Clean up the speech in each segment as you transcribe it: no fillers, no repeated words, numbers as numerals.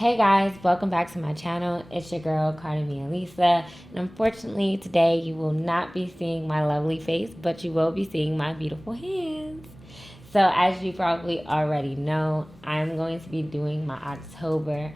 Hey guys, welcome back to my channel. It's your girl CartaMiaLisa, and unfortunately today you will not be seeing my lovely face, but you will be seeing my beautiful hands. So as you probably already know, I'm going to be doing my October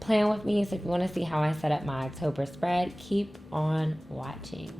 plan with me. So if you want to see how I set up my October spread, keep on watching.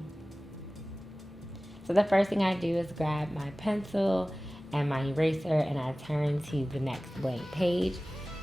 So the first thing I do is grab my pencil and my eraser and I turn to the next blank page.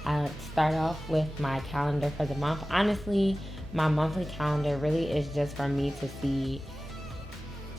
I start off with my calendar for the month. Honestly, my monthly calendar really is just for me to see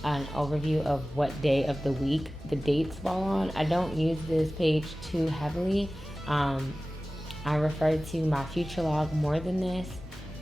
an overview of what day of the week the dates fall on. I don't use this page too heavily. I refer to my future log more than this,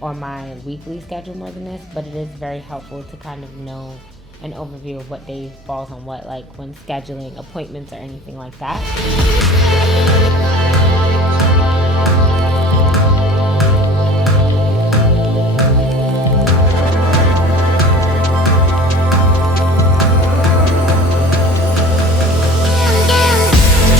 or my weekly schedule more than this, but it is very helpful to kind of know an overview of what day falls on what, like when scheduling appointments or anything like that.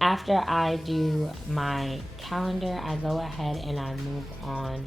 After I do my calendar, I go ahead and I move on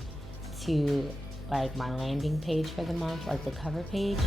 to like my landing page for the month, like the cover page.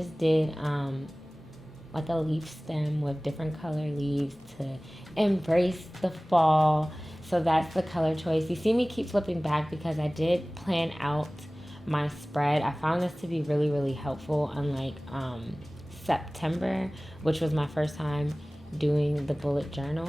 just did like a leaf stem with different color leaves to embrace the fall. So that's the color choice. You see me keep flipping back because I did plan out my spread. I found this to be really, really helpful, unlike September, which was my first time doing the bullet journal.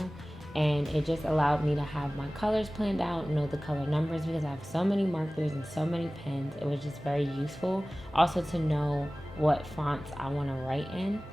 And it just allowed me to have my colors planned out, know the color numbers, because I have so many markers and so many pens. It was just very useful. Also to know what fonts I want to write in.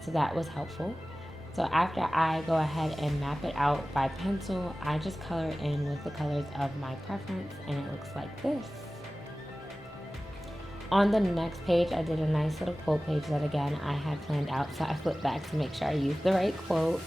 So that was helpful. So after I go ahead and map it out by pencil, I just color in with the colors of my preference, and it looks like this. On the next page, I did a nice little quote page that, again, I had planned out, so I flipped back to make sure I used the right quote.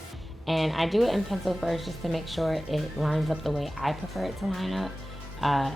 And I do it in pencil first just to make sure it lines up the way I prefer it to line up.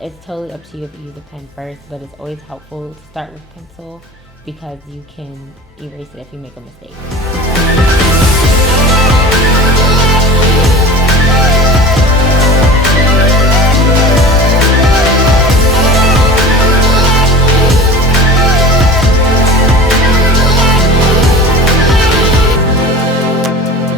It's totally up to you if you use a pen first, but it's always helpful to start with pencil because you can erase it if you make a mistake.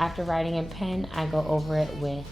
After writing in pen, I go over it with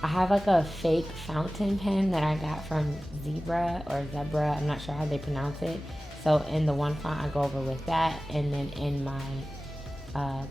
I have like a fake fountain pen that I got from Zebra, I'm not sure how they pronounce it. So in the one font, I go over with that, and then in my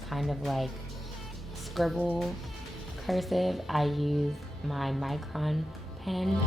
kind of like scribble cursive, I use my Micron pen.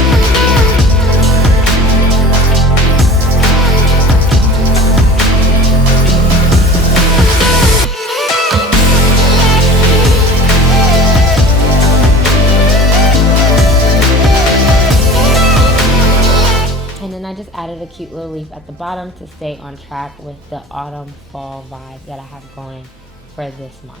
I just added a cute little leaf at the bottom to stay on track with the autumn fall vibe that I have going for this month.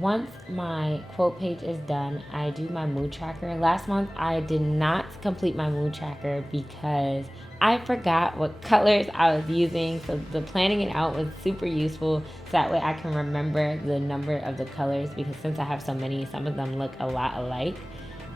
Once my quote page is done, I do my mood tracker. Last month, I did not complete my mood tracker because I forgot what colors I was using. So the planning it out was super useful. So that way I can remember the number of the colors, because since I have so many, some of them look a lot alike,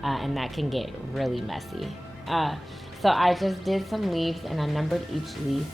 and that can get really messy. So I just did some leaves, and I numbered each leaf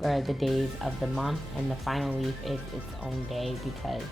for the days of the month, and the final leaf is its own day because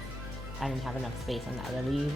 I didn't have enough space on the other leaves.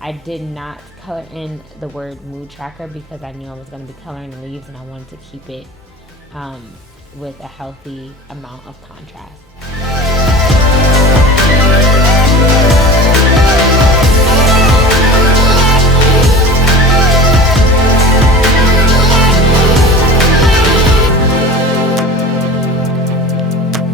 I did not color in the word mood tracker because I knew I was going to be coloring the leaves, and I wanted to keep it with a healthy amount of contrast.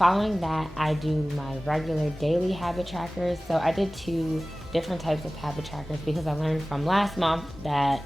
following that, I do my regular daily habit trackers. So I did 2 different types of habit trackers because I learned from last month that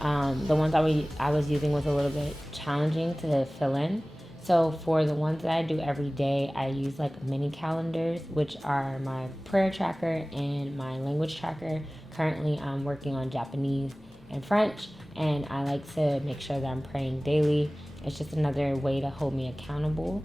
the ones I was using was a little bit challenging to fill in. So for the ones that I do every day, I use like mini calendars, which are my prayer tracker and my language tracker. Currently, I'm working on Japanese and French, and I like to make sure that I'm praying daily. It's just another way to hold me accountable.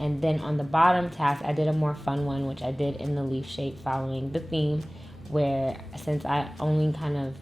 And then on the bottom task, I did a more fun one, which I did in the leaf shape following the theme, where since I only kind of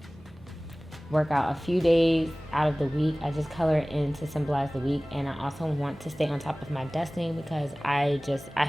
work out a few days out of the week, I just color it in to symbolize the week. And I also want to stay on top of my dusting because I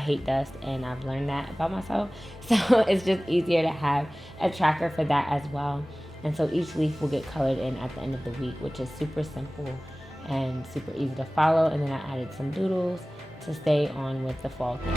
hate dust, and I've learned that about myself. So it's just easier to have a tracker for that as well. And so each leaf will get colored in at the end of the week, which is super simple and super easy to follow. And then I added some doodles to stay on with the fall theme.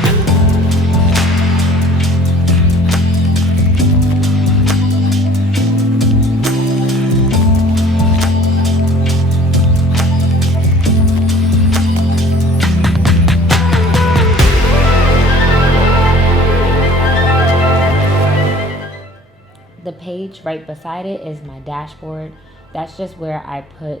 The page right beside it is my dashboard. That's just where I put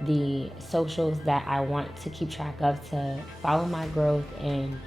the socials that I want to keep track of to follow my growth and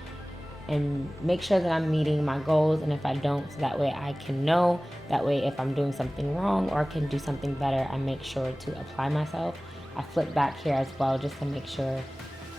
make sure that I'm meeting my goals, and if I don't, so that way I can know. That way if I'm doing something wrong or can do something better, I make sure to apply myself. I flip back here as well just to make sure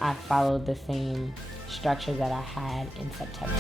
I followed the same structure that I had in September.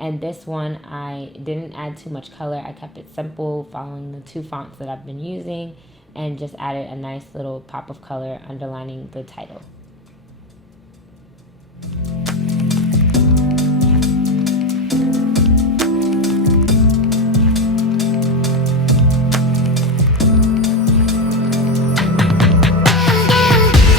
And this one, I didn't add too much color. I kept it simple, following the 2 fonts that I've been using, and just added a nice little pop of color underlining the title.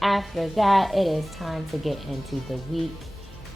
After that, it is time to get into the week,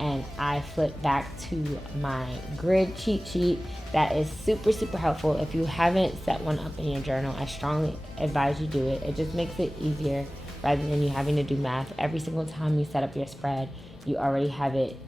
and I flip back to my grid cheat sheet. That is super helpful. If you haven't set one up in your journal, I strongly advise you do it. It just makes it easier rather than you having to do math. Every single time you set up your spread, you already have it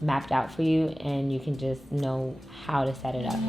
mapped out for you, and you can just know how to set it up.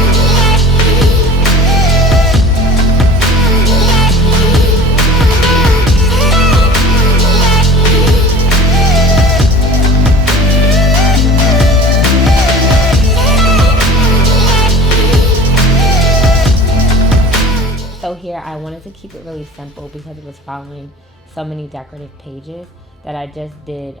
So here I wanted to keep it really simple because it was following so many decorative pages that I just did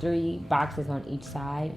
3 boxes on each side.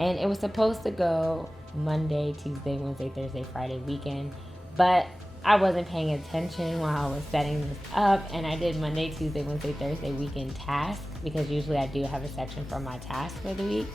And it was supposed to go Monday, Tuesday, Wednesday, Thursday, Friday, weekend. But I wasn't paying attention while I was setting this up, and I did Monday, Tuesday, Wednesday, Thursday, weekend tasks, because usually I do have a section for my tasks for the week.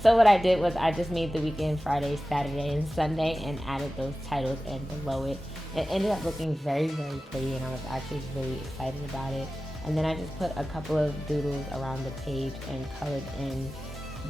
So what I did was I just made the weekend Friday, Saturday, and Sunday and added those titles in below it. It ended up looking very, very pretty, and I was actually really excited about it. And then I just put a couple of doodles around the page and colored in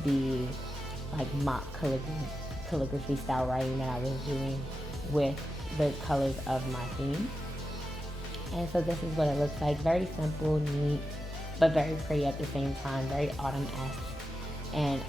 the like mock calligraphy style writing that I was doing. with the colors of my theme. And so this is what it looks like. Very simple, neat, but very pretty at the same time. Very autumn-esque. And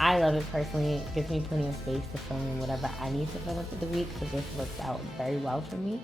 I love it personally. It gives me plenty of space to fill in whatever I need to fill in for the week. So this works out very well for me.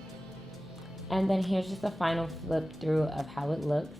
And then here's just a final flip through of how it looks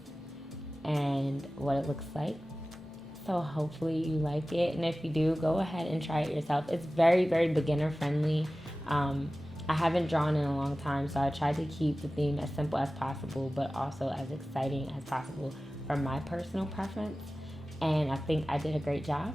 and what it looks like. So hopefully you like it. And if you do, go ahead and try it yourself. It's very, very beginner friendly. I haven't drawn in a long time, so I tried to keep the theme as simple as possible, but also as exciting as possible for my personal preference. And I think I did a great job.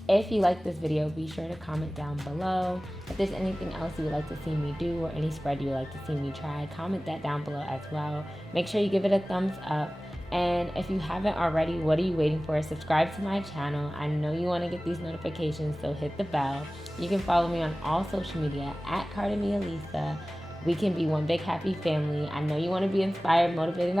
If you like this video, be sure to comment down below. If there's anything else you would like to see me do or any spread you would like to see me try, comment that down below as well. Make sure you give it a thumbs up. And if you haven't already, what are you waiting for? Subscribe to my channel. I know you want to get these notifications, so hit the bell. You can follow me on all social media at CartaMiaLisa. We can be one big happy family. I know you want to be inspired, motivated, and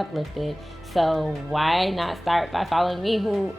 uplifted. So why not start by following me, who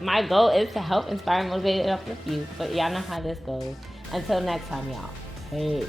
my goal is to help inspire, motivate, and uplift you. But y'all know how this goes. Until next time, y'all. Peace.